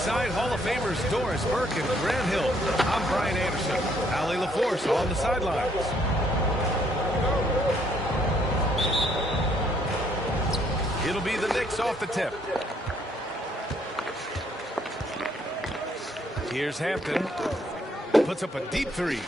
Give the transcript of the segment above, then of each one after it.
Alongside Hall of Famers Doris Burke and Grant Hill, I'm Brian Anderson. Allie LaForce on the sidelines. It'll be the Knicks off the tip. Here's Hampton. Puts up a deep three.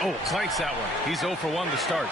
Oh, clanks that one. He's 0 for 1 to start.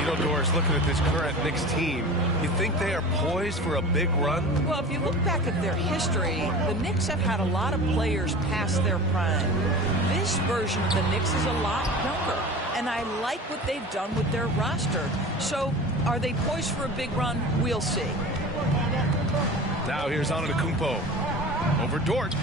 You know, Doris, looking at this current Knicks team, you think they are poised for a big run? Well, if you look back at their history, the Knicks have had a lot of players past their prime. This version of the Knicks is a lot younger, and I like what they've done with their roster. So, are they poised for a big run? We'll see. Now here's Antetokounmpo. Over Dort.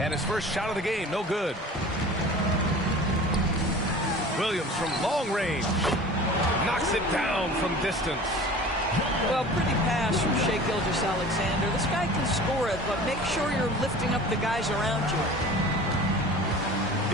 And his first shot of the game, no good. Williams from long range. Knocks it down from distance. Well, pretty pass from Siiigh Gilgeous-Alexander. This guy can score it, but make sure you're lifting up the guys around you.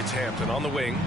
It's Hampton on the wing.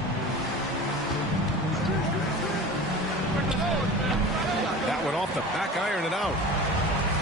That one off the back iron and out.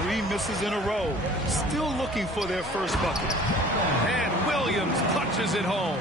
3 misses in a row. Still looking for their first bucket. And Williams punches it home.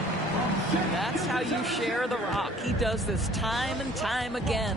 That's how you share the rock. He does this time and time again.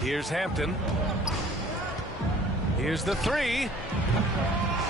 Here's Hampton. Here's the three.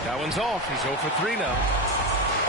That one's off. He's 0 for 3 now.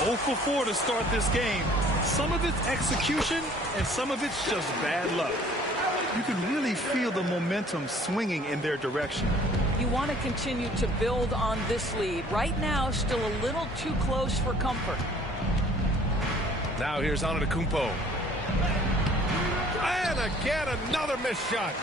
0 for 4 to start this game. Some of it's execution, and some of it's just bad luck. You can really feel the momentum swinging in their direction. You want to continue to build on this lead. Right now, still a little too close for comfort. Now here's Antetokounmpo. And again, another missed shot.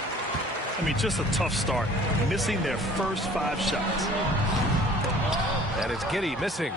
I mean, just a tough start. Missing their first 5 shots. And it's Giddey missing.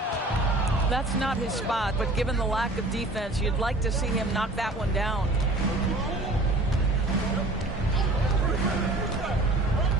That's not his spot, but given the lack of defense, you'd like to see him knock that one down.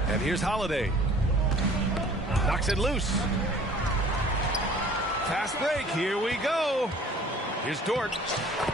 And here's Holiday. Knocks it loose. Fast break. Here we go. Here's Dort.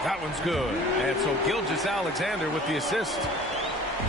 That one's good. And so Gilgeous-Alexander with the assist.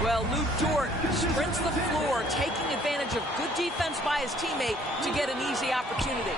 Well, Luke Dort sprints the floor, taking advantage of good defense by his teammate to get an easy opportunity.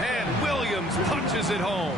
And Williams punches it home.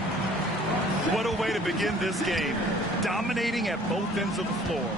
What a way to begin this game. Dominating at both ends of the floor.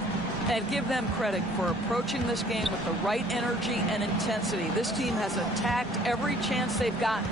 And give them credit for approaching this game with the right energy and intensity. This team has attacked every chance they've gotten.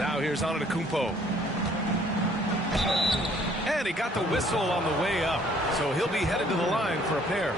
Now here's Antetokounmpo. And he got the whistle on the way up. So he'll be headed to the line for a pair.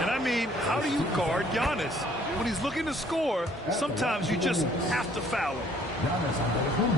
And I mean, how do you guard Giannis? When he's looking to score, sometimes you just have to foul him.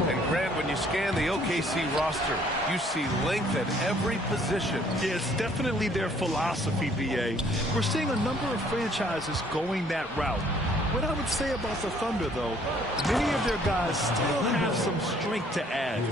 And Grant, when you scan the OKC roster, you see length at every position. Yeah, it's definitely their philosophy, BA. We're seeing a number of franchises going that route. What I would say about the Thunder, though, many of their guys still have some strength to add.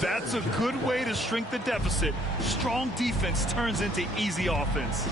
That's a good way to shrink the deficit. Strong defense turns into easy offense.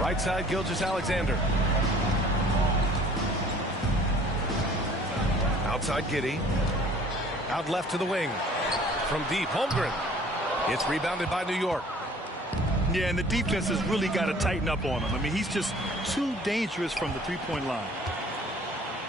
Right side, Gilgeous-Alexander. Outside, Giddey. Out left to the wing. From deep, Holmgren. It's rebounded by New York. Yeah, and the defense has really got to tighten up on him. I mean, he's just too dangerous from the three-point line.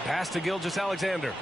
Pass to Gilgeous-Alexander.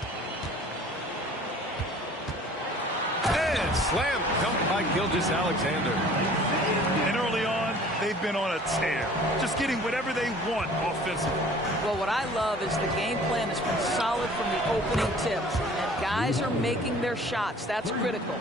And slam dunked by Gilgeous-Alexander. And early on, they've been on a tear, just getting whatever they want offensively. Well, what I love is the game plan has been solid from the opening tip, and guys are making their shots. That's critical.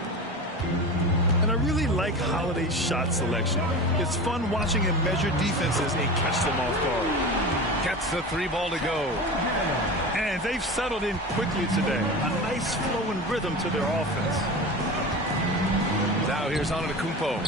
And I really like Holiday's shot selection. It's fun watching him measure defenses and catch them off guard. Gets the 3 ball to go. And they've settled in quickly today. A nice flow and rhythm to their offense. Now here's Antetokounmpo.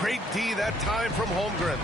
Great D that time from Holmgren.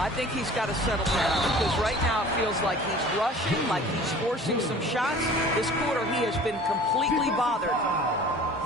I think he's got to settle down because right now it feels like he's rushing, like he's forcing some shots. This quarter he has been completely bothered.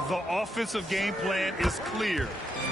The offensive game plan is clear.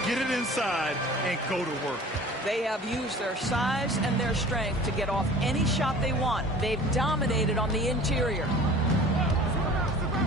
Get it inside and go to work. They have used their size and their strength to get off any shot they want. They've dominated on the interior.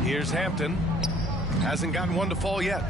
Here's Hampton. Hasn't gotten one to fall yet.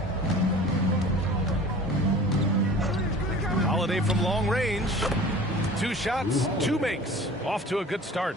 Holiday from long range. 2 shots, 2 makes. Off to a good start.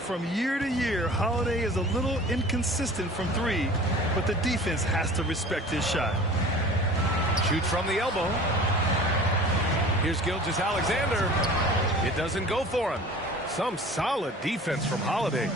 From year to year, Holiday is a little inconsistent from 3, but the defense has to respect his shot. Shoots from the elbow. Here's Gilgeous-Alexander. It doesn't go for him. Some solid defense from Holiday.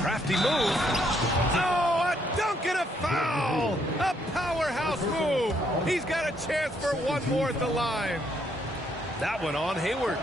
Crafty move. Oh, a dunk and a foul! A powerhouse move. He's got a chance for one more at the line. That one on Hayward.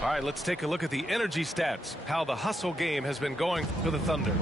All right, let's take a look at the energy stats, how the hustle game has been going for the Thunder.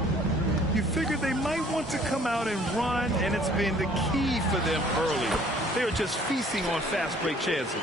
You figured they might want to come out and run, and it's been the key for them early. They are just feasting on fast break chances.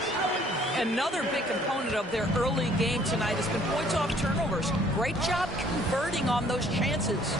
Another big component of their early game tonight has been points off turnovers. Great job converting on those chances.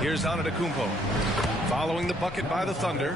Here's Antetokounmpo, following the bucket by the Thunder.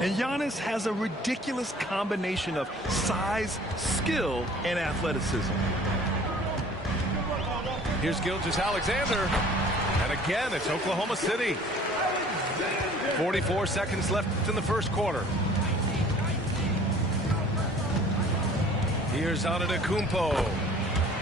And Giannis has a ridiculous combination of size, skill, and athleticism. Here's Gilgeous-Alexander. And again, it's Oklahoma City. 44 seconds left in the first quarter. Here's Antetokounmpo.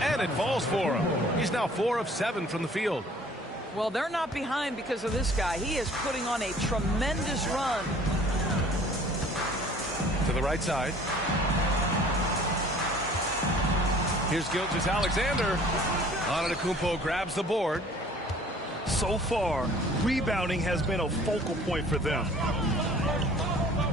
And it falls for him. He's now 4 of 7 from the field. Well, they're not behind because of this guy. He is putting on a tremendous run. To the right side. Here's Gilgeous-Alexander. Antetokounmpo grabs the board. So far, rebounding has been a focal point for them.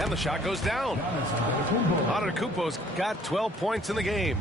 And the shot goes down. Antetokounmpo's got 12 points in the game.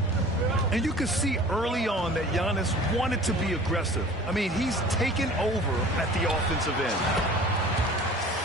And you can see early on that Giannis wanted to be aggressive. I mean, he's taken over at the offensive end.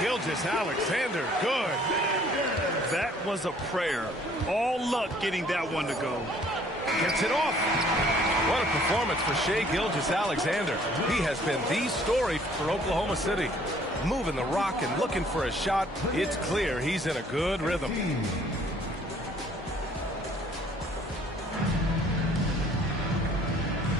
Gilgeous-Alexander, good. That was a prayer. All luck getting that one to go. Gets it off. What a performance for Shai Gilgeous-Alexander. He has been the story for Oklahoma City. Moving the rock and looking for a shot. It's clear he's in a good rhythm.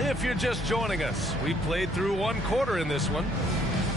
If you're just joining us, we played through 1 quarter in this one.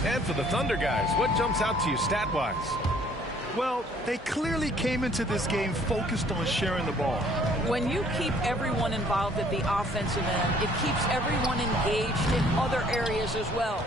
And for the Thunder guys, what jumps out to you stat-wise? Well, they clearly came into this game focused on sharing the ball. When you keep everyone involved at the offensive end, it keeps everyone engaged in other areas as well.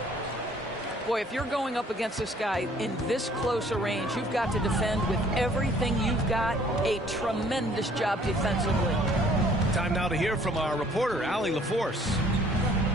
Boy, if you're going up against this guy in this close a range, you've got to defend with everything you've got. A tremendous job defensively. Time now to hear from our reporter, Allie LaForce.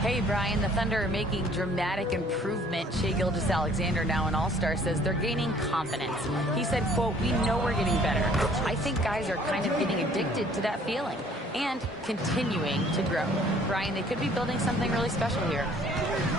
Hey, Brian, the Thunder are making dramatic improvement. Shai Gilgeous-Alexander, now an all-star, says they're gaining confidence. He said, quote, "We know we're getting better." I think guys are kind of getting addicted to that feeling and continuing to grow. Brian, they could be building something really special here.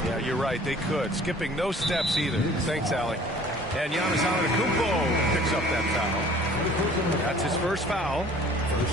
Yeah, you're right. They could. Skipping no steps either. Thanks, Allie. And Giannis Antetokounmpo picks up that foul. That's his first foul.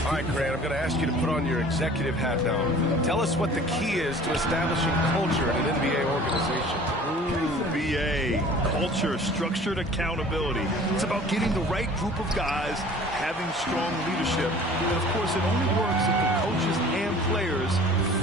All right, Grant, I'm going to ask you to put on your executive hat now. Tell us what the key is to establishing culture in an NBA organization. Ooh, BA. Culture, structured accountability. It's about getting the right group of guys, having strong leadership. And, of course, it only works if the coaches and players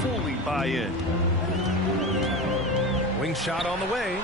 fully buy in. Wing shot on the way.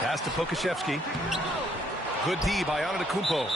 Pass to Pokashevsky. Good D by Antetokounmpo.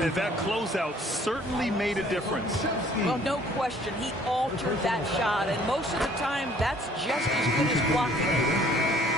And that closeout certainly made a difference. Well, no question. He altered that shot, and most of the time, that's just as good as blocking.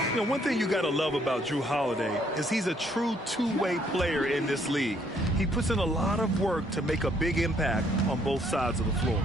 You know, one thing you got to love about Jrue Holiday is he's a true two-way player in this league. He puts in a lot of work to make a big impact on both sides of the floor.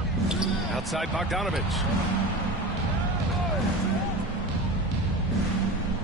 Outside Bogdanovich.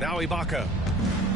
Now Ibaka.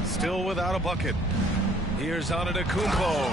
Still without a bucket. Here's Antetokounmpo.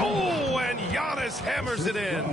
Oh, and Giannis hammers it in.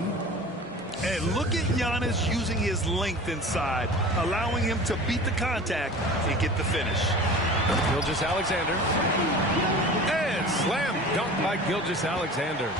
And look at Giannis using his length inside, allowing him to beat the contact and get the finish. Gilgeous-Alexander. And slam dunk by Gilgeous-Alexander.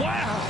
Wow.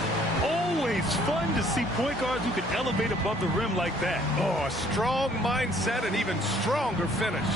Always fun to see point guards who can elevate above the rim like that. Oh, a strong mindset and even stronger finish.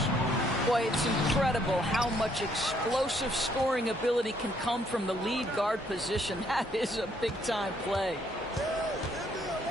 Boy, it's incredible how much explosive scoring ability can come from the lead guard position. That is a big-time play.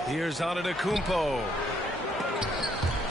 Here's Antetokounmpo.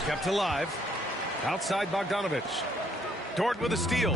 Kept alive. Outside Bogdanovic. Dort with a steal.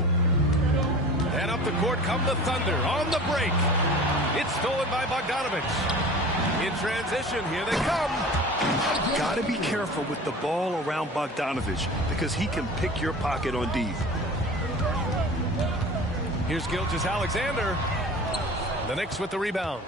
And up the court come the Thunder on the break. It's stolen by Bogdanovic. In transition, here they come. Got to be careful with the ball around Bogdanovic because he can pick your pocket on D. Here's Gilgeous-Alexander. The Knicks with the rebound.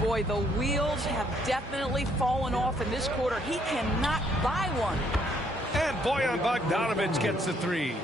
Boy, the wheels have definitely fallen off in this quarter. He cannot buy one. And Bojan Bogdanovic gets the three.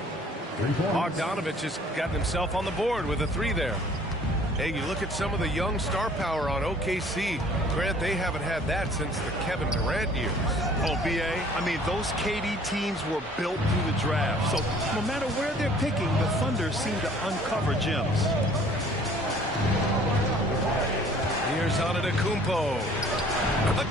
Bogdanovic has gotten himself on the board with a three there. Hey, you look at some of the young star power on OKC. Grant, they haven't had that since the Kevin Durant years. Oh, B.A., I mean, those KD teams were built through the draft. So no matter where they're picking, the Thunder seem to uncover gems. Here's Antetokounmpo.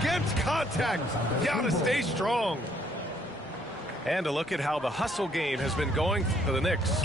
Against contact. Gotta stay strong. And a look at how the hustle game has been going for the Knicks.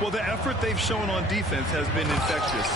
Well, the effort they've shown on defense has been infectious.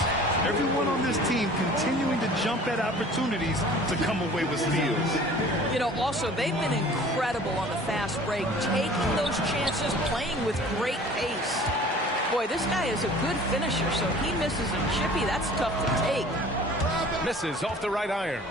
Everyone on this team continuing to jump at opportunities to come away with steals. You know, also, they've been incredible on the fast break, taking those chances, playing with great pace. Boy, this guy is a good finisher, so he misses a chippy. That's tough to take. Misses off the right iron.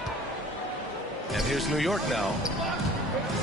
And here's New York now.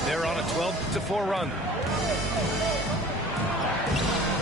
They're on a 12-4 run.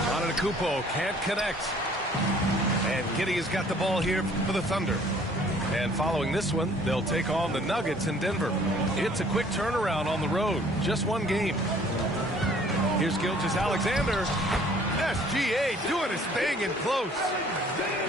Antetokounmpo can't connect. And Giddey has got the ball here for the Thunder. And following this one, they'll take on the Nuggets in Denver. It's a quick turnaround on the road. Just one game. Here's Gilgeous-Alexander. SGA doing his thing in close.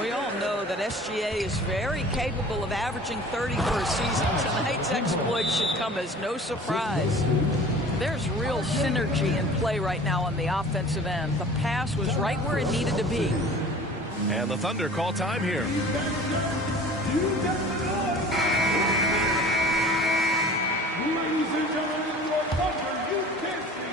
We all know that SGA is very capable of averaging 30 for a season. Tonight's exploit should come as no surprise. There's real synergy in play right now on the offensive end. The pass was right where it needed to be. And the Thunder call time here.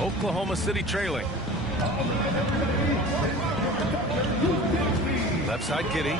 Oklahoma City trailing. Left side, Giddey.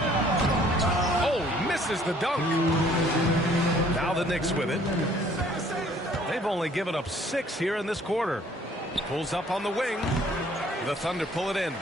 Oh, misses the dunk. Now the Knicks with it. They've only given up 6 here in this quarter. Pulls up on the wing. The Thunder pull it in.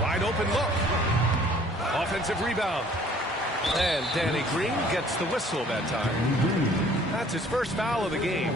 Wide open look. Offensive rebound. And Danny Green gets the whistle that time. That's his first foul of the game.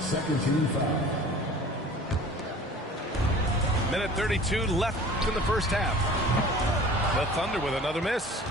Second team foul. Minute 32 left in the first half. The Thunder with another miss.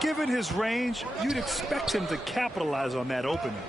Given his range, you'd expect him to capitalize on that opening.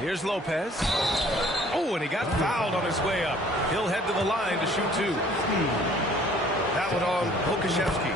Here's Lopez. Oh, and he got fouled on his way up. He'll head to the line to shoot 2. That one on Pokashevsky.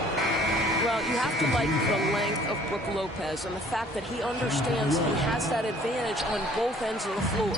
Well, you have to like the length of Brook Lopez and the fact that he understands he has that advantage on both ends of the floor.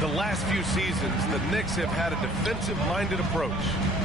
The last few seasons, the Knicks have had a defensive-minded approach.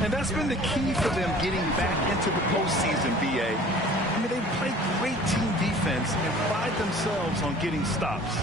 And that's been the key for them getting back into the postseason, B.A. I mean, they play great team defense and pride themselves on getting stops.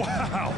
Wow.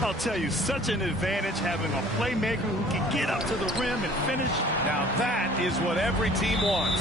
I'll tell you, such an advantage having a playmaker who can get up to the rim and finish. Now that is what every team wants.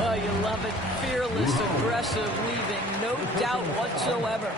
Oh, you love it. Fearless, aggressive, leaving no doubt whatsoever.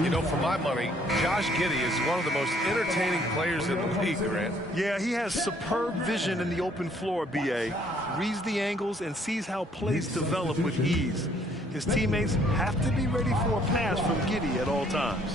You know, for my money, Josh Giddey is one of the most entertaining players in the league, Grant. Yeah, he has superb vision in the open floor, B.A. Reads the angles and sees how plays develop with ease. His teammates have to be ready for a pass from Giddey at all times.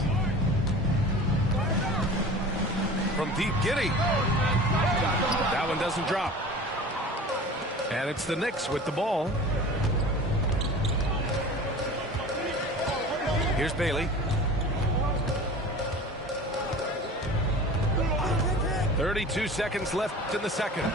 From deep, Giddey. That one doesn't drop. And it's the Knicks with the ball. Here's Bailey. 32 seconds left in the second.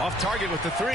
Off target with the 3.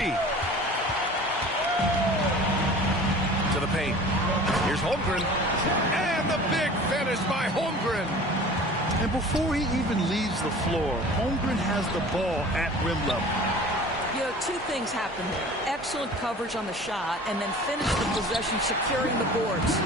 To the paint. Here's Holmgren. And the big finish by Holmgren. And before he even leaves the floor, Holmgren has the ball at rim level. You know, 2 things happen there. Excellent coverage on the shot, and then finish the possession securing the boards.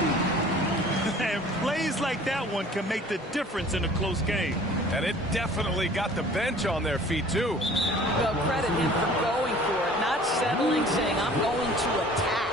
and plays like that one can make the difference in a close game. And it definitely got the bench on their feet, too. Well, credit him for going for it, not settling, saying, I'm going to attack.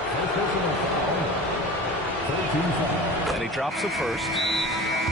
And he drops the first.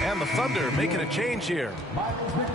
And the Thunder making a change here.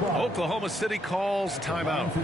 Oklahoma City calls timeout.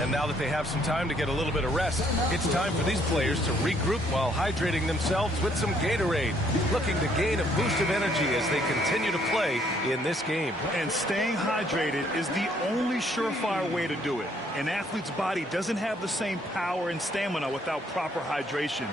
And now that they have some time to get a little bit of rest, it's time for these players to regroup while hydrating themselves with some Gatorade, looking to gain a boost of energy as they continue to play in this game. And staying hydrated is the only surefire way to do it. An athlete's body doesn't have the same power and stamina without proper hydration.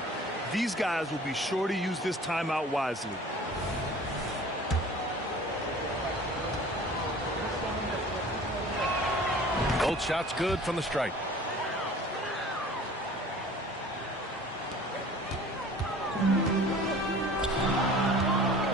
These guys will be sure to use this timeout wisely. Both shots good from the stripe.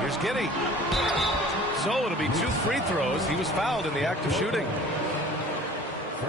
Here's Giddey. So it'll be 2 free throws. He was fouled in the act of shooting.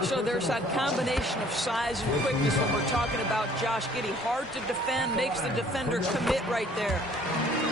So there's that combination of size and quickness when we're talking about Josh Giddey. Hard to defend, makes the defender commit right there.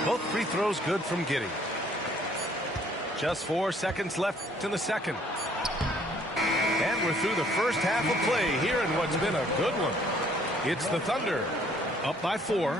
Both free throws good from Giddey. Just 4 seconds left in the second. And we're through the first half of play here in what's been a good one. It's the Thunder up by 4.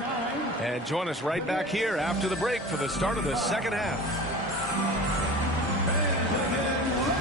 And join us right back here after the break for the start of the second half.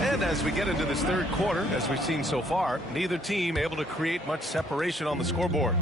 And as we get into this third quarter, as we've seen so far, neither team able to create much separation on the scoreboard.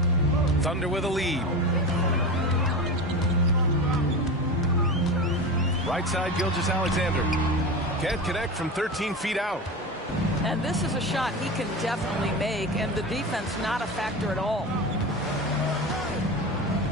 Thunder with a lead. Right side, Gilgeous-Alexander. Can't connect from 13 feet out. And this is a shot he can definitely make, and the defense not a factor at all.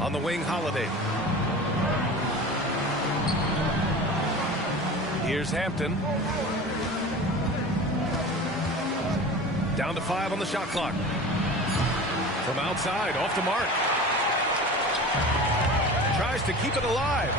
On the wing, Holiday. Here's Hampton. Down to 5 on the shot clock. From outside, off the mark. Tries to keep it alive.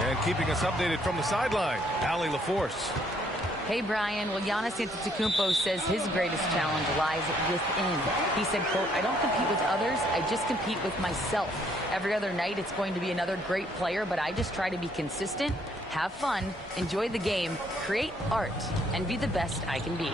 And keeping us updated from the sideline, Allie LaForce. Hey, Brian. Well, Giannis Antetokounmpo says his greatest challenge lies within. He said, quote, I don't compete with others. I just compete with myself. Every other night, it's going to be another great player, but I just try to be consistent, have fun, enjoy the game, create art, and be the best I can be.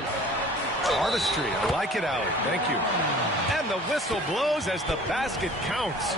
Artistry. I like it, Allie. Thank you. And the whistle blows as the basket counts.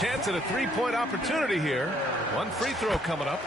Chance at a three-point opportunity here. One free throw coming up.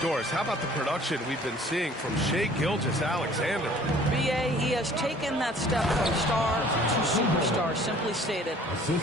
Doris, how about the production we've been seeing from Shai Gilgeous-Alexander? B.A., he has taken that step from star to superstar, simply stated.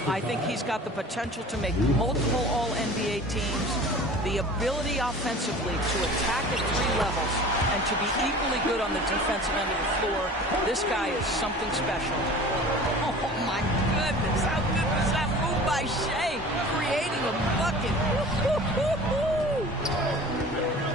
I think he's got the potential to make multiple All-NBA teams, the ability offensively to attack at 3 levels, and to be equally good on the defensive end of the floor. This guy is something special. Oh, my goodness. How good was that move by Shai? Creating a bucket.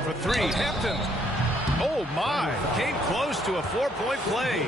For 3, Hampton. Oh, my. Came close to a 4-point play.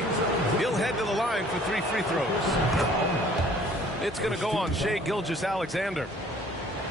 He'll head to the line for 3 free throws. It's going to go on Shai Gilgeous-Alexander.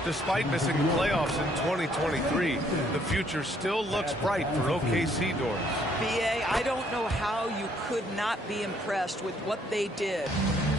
Despite missing the playoffs in 2023, the future still looks bright for OKC, Doors. B.A., I don't know how you could not be impressed with what they did.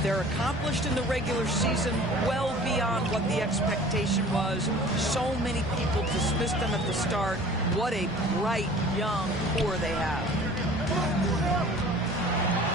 They're accomplished in the regular season well beyond what the expectation was. So many people dismissed them at the start. What a bright, young core they have.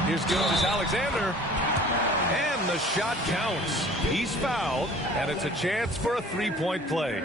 Here's Gilgeous-Alexander. And the shot counts. He's fouled, and it's a chance for a 3-point play.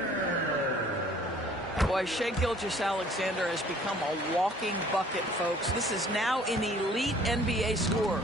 Boy, Shai Gilgeous-Alexander has become a walking bucket, folks. This is now an elite NBA scorer.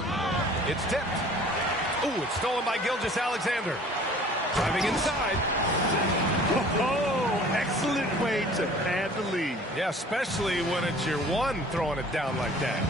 It's tipped. Ooh, it's stolen by Gilgeous-Alexander. Driving inside. Oh, excellent way to pad the lead. Yeah, especially when it's your one throwing it down like that.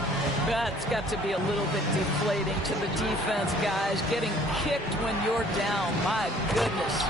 That's got to be a little bit deflating to the defense, guys. Getting kicked when you're down. My goodness.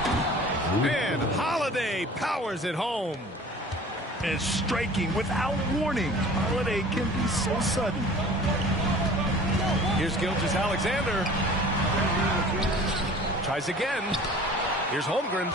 And Holiday powers it home. And striking without warning. Holiday can be so sudden. Here's Gilgeous-Alexander. Tries again. Here's Holmgren.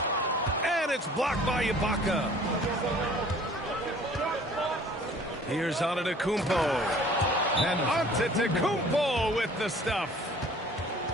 And it's blocked by Ibaka. Here's Antetokounmpo. And Antetokounmpo with the stuff.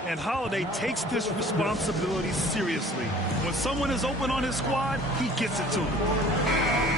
And Holiday takes this responsibility seriously. When someone is open on his squad, he gets it to them.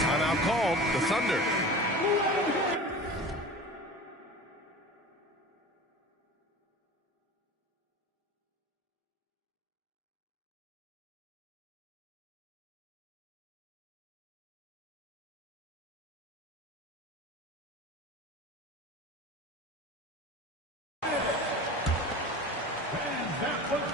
Timeout called. The Thunder.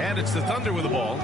And it's the Thunder with the ball.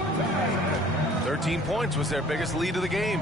13 points was their biggest lead of the game.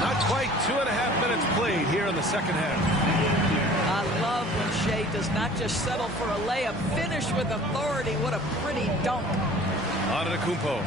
Not quite 2.5 minutes played here in the second half. I love when Shea does not just settle for a layup, finish with authority. What a pretty dunk. Antetokounmpo.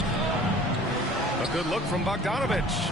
A good look from Bogdanovich.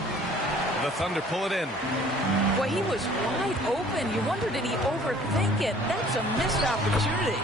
The Thunder pull it in. Boy, he was wide open. You wonder, did he overthink it? That's a missed opportunity.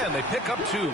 And they pick up 2.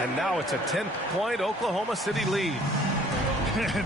And now it's a 10-point Oklahoma City lead.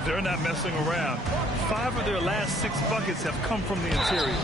They're not messing around. 5 of their last 6 buckets have come from the interior.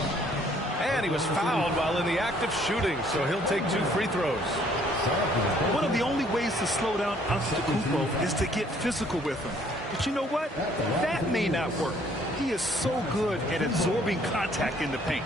And he was fouled while in the act of shooting, so he'll take 2 free throws. One of the only ways to slow down Antetokounmpo is to get physical with him. But you know what? That may not work. He is so good at absorbing contact in the paint.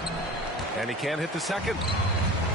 And he can't hit the second.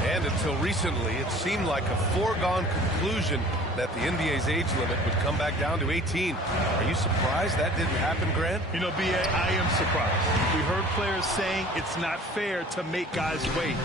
And until recently, it seemed like a foregone conclusion that the NBA's age limit would come back down to 18. Are you surprised that didn't happen, Grant? You know, B.A., I am surprised. We heard players saying it's not fair to make guys wait.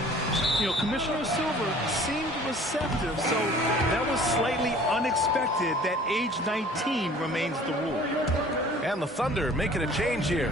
You know, Commissioner Silver seemed receptive, so that was slightly unexpected that age 19 remains the rule. And the Thunder making a change here.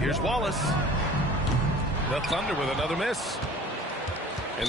Here's Wallace. The Thunder with another miss. And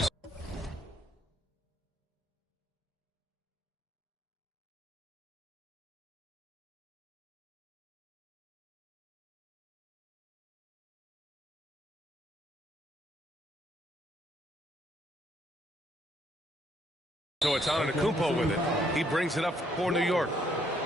so it's Antetokounmpo with it. He brings it up for New York.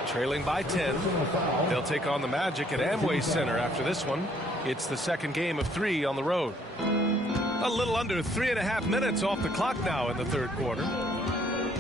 Trailing by 10. They'll take on the Magic at Amway Center after this one. It's the second game of 3 on the road. A little under 3.5 minutes off the clock now in the third quarter.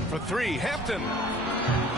For 3, Hampton.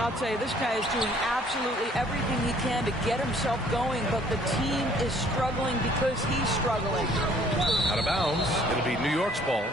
I'll tell you, this guy is doing absolutely everything he can to get himself going, but the team is struggling because he's struggling. Out of bounds. It'll be New York's ball.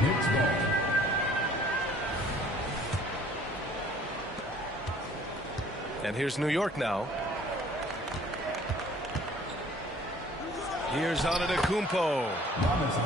Knicks ball. And here's New York now. Here's Antetokounmpo.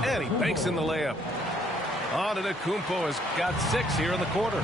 And he banks in the layup. Antetokounmpo has got 6 here in the quarter.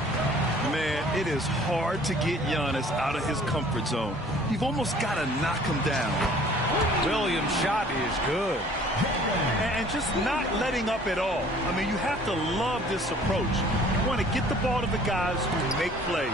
Man, it is hard to get Giannis out of his comfort zone. You've almost got to knock him down. Williams' shot is good. And just not letting up at all. I mean, you have to love this approach. You want to get the ball to the guys who make plays.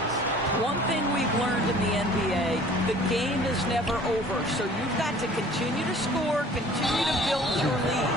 One thing we've learned in the NBA, the game is never over. So you've got to continue to score, continue to build your lead.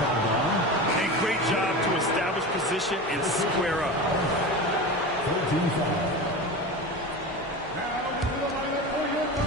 And great job to establish position and square up.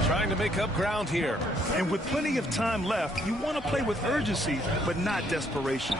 Trying to make up ground here. And with plenty of time left, you want to play with urgency, but not desperation.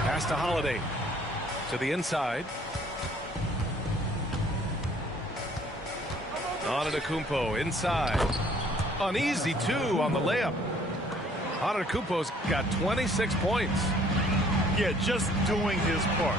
Pass to Holiday. To the inside. Antetokounmpo inside. An easy 2 on the layup. Antetokounmpo's got 26 points. Yeah, just doing his part.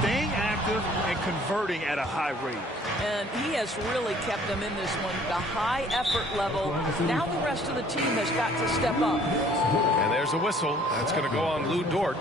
Staying active and converting at a high rate. And he has really kept them in this one. The high effort level. Now the rest of the team has got to step up. And there's a whistle. That's going to go on Lou Dort.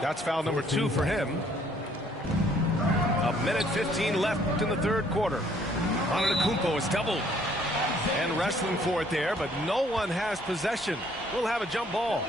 That's foul number 2 for him. 1:15 left in the third quarter. Antetokounmpo is doubled and wrestling for it there, but no one has possession. We'll have a jump ball.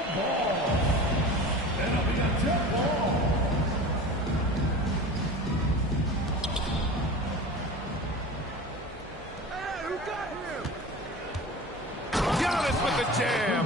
Giannis with the jam.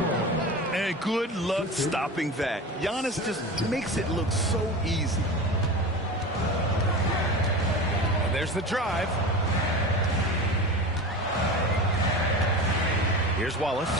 And good luck stopping that. Giannis just makes it look so easy. And there's the drive. Here's Wallace.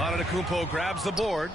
Antetokounmpo grabs the board.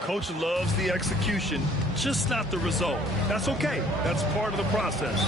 Coach loves the execution, just not the result. That's okay. That's part of the process.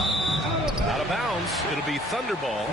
Out of bounds. It'll be Thunder ball.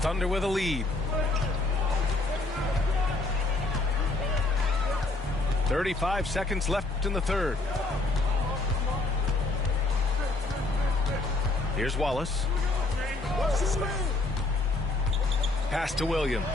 Thunder with a lead. 35 seconds left in the third. Here's Wallace. Pass to Williams.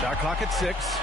Shot clock at 6.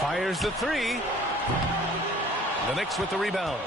Fires the 3. The Knicks with the rebound.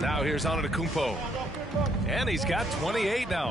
Now here's Antetokounmpo. And he's got 28 now.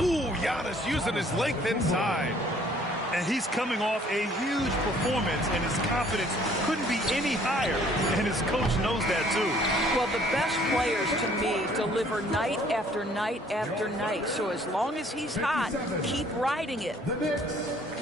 Ooh, Giannis using his length inside. And he's coming off a huge performance, and his confidence couldn't be any higher. And his coach knows that, too. Well, the best players, to me, deliver night after night after night. So as long as he's hot, keep riding it.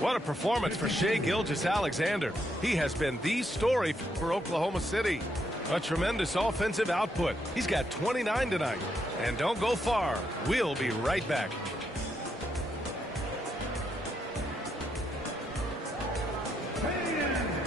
What a performance for Shai Gilgeous-Alexander. He has been the story for Oklahoma City. A tremendous offensive output. He's got 29 tonight. And don't go far. We'll be right back.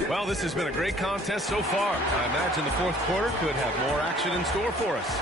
Well, this has been a great contest so far. I imagine the fourth quarter could have more action in store for us.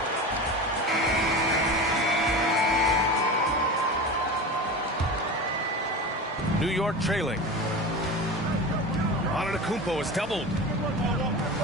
New York trailing. Antetokounmpo is doubled.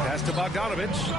Pass to Bogdanovich.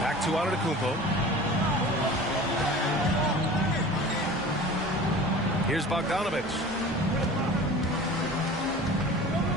Back to Antetokounmpo. Here's Bogdanovich.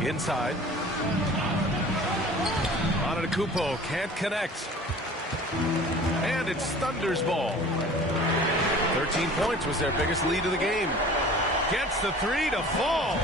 Inside. Antetokounmpo can't connect. And it's Thunder's ball. 13 points was their biggest lead of the game. Gets the 3 to fall.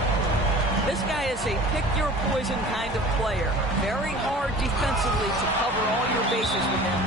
This guy is a pick-your-poison kind of player. Very hard defensively to cover all your bases with him.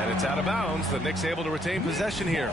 And it's out of bounds. The Knicks able to retain possession here.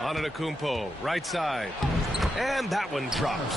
Antetokounmpo, right side. And that one drops.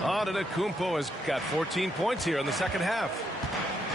Antetokounmpo has got 14 points here in the second half.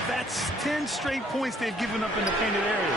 That's 10 straight points they've given up in the painted area.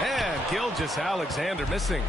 And Gilgeous-Alexander missing.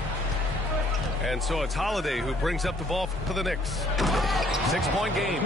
And so it's Holiday who brings up the ball for the Knicks. 6-point game.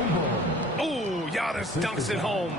Oh, Giannis dunks it home.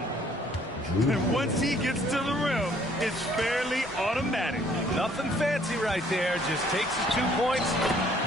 And once he gets to the rim, it's fairly automatic. Nothing fancy right there. Just takes his 2 points,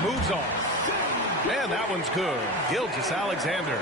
moves on. Man, that one's good. Gilgeous-Alexander.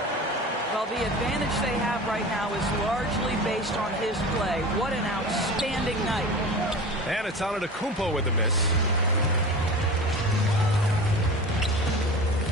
Well, the advantage they have right now is largely based on his play. What an outstanding night. And it's Antetokounmpo with a miss.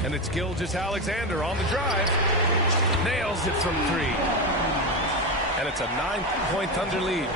And it's Gilgeous-Alexander on the drive. Nails it from 3. And it's a 9-point Thunder lead.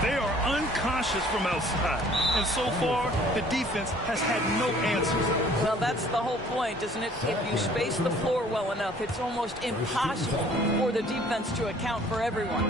They are unconscious from outside. And so far, the defense has had no answers. Well, that's the whole point, isn't it? If you space the floor well enough, it's almost impossible for the defense to account for everyone.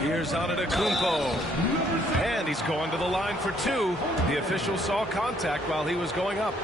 Here's Antetokounmpo. And he's going to the line for 2. The official saw contact while he was going up.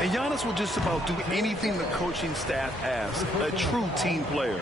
And Giannis will just about do anything the coaching staff asks. A true team player.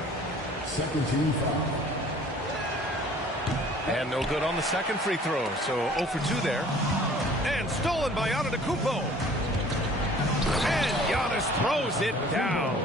Second team foul. And no good on the second free throw. So 0 for 2 there. And stolen by Antetokounmpo. And Giannis throws it down.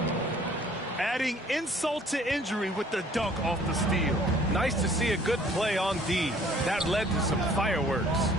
Adding insult to injury with the dunk off the steal. Nice to see a good play on D. That led to some fireworks.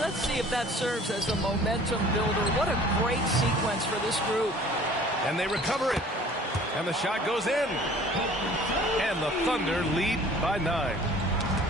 Let's see if that serves as a momentum builder. What a great sequence for this group. And they recover it. And the shot goes in. And the Thunder lead by 9.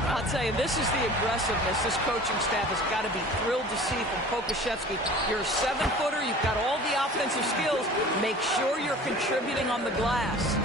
I'll tell you, this is the aggressiveness this coaching staff has got to be thrilled to see from Pokusevski. You're a 7-footer. You've got all the offensive skills. Make sure you're contributing on the glass.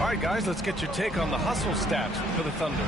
All right, guys, let's get your take on the hustle stats for the Thunder.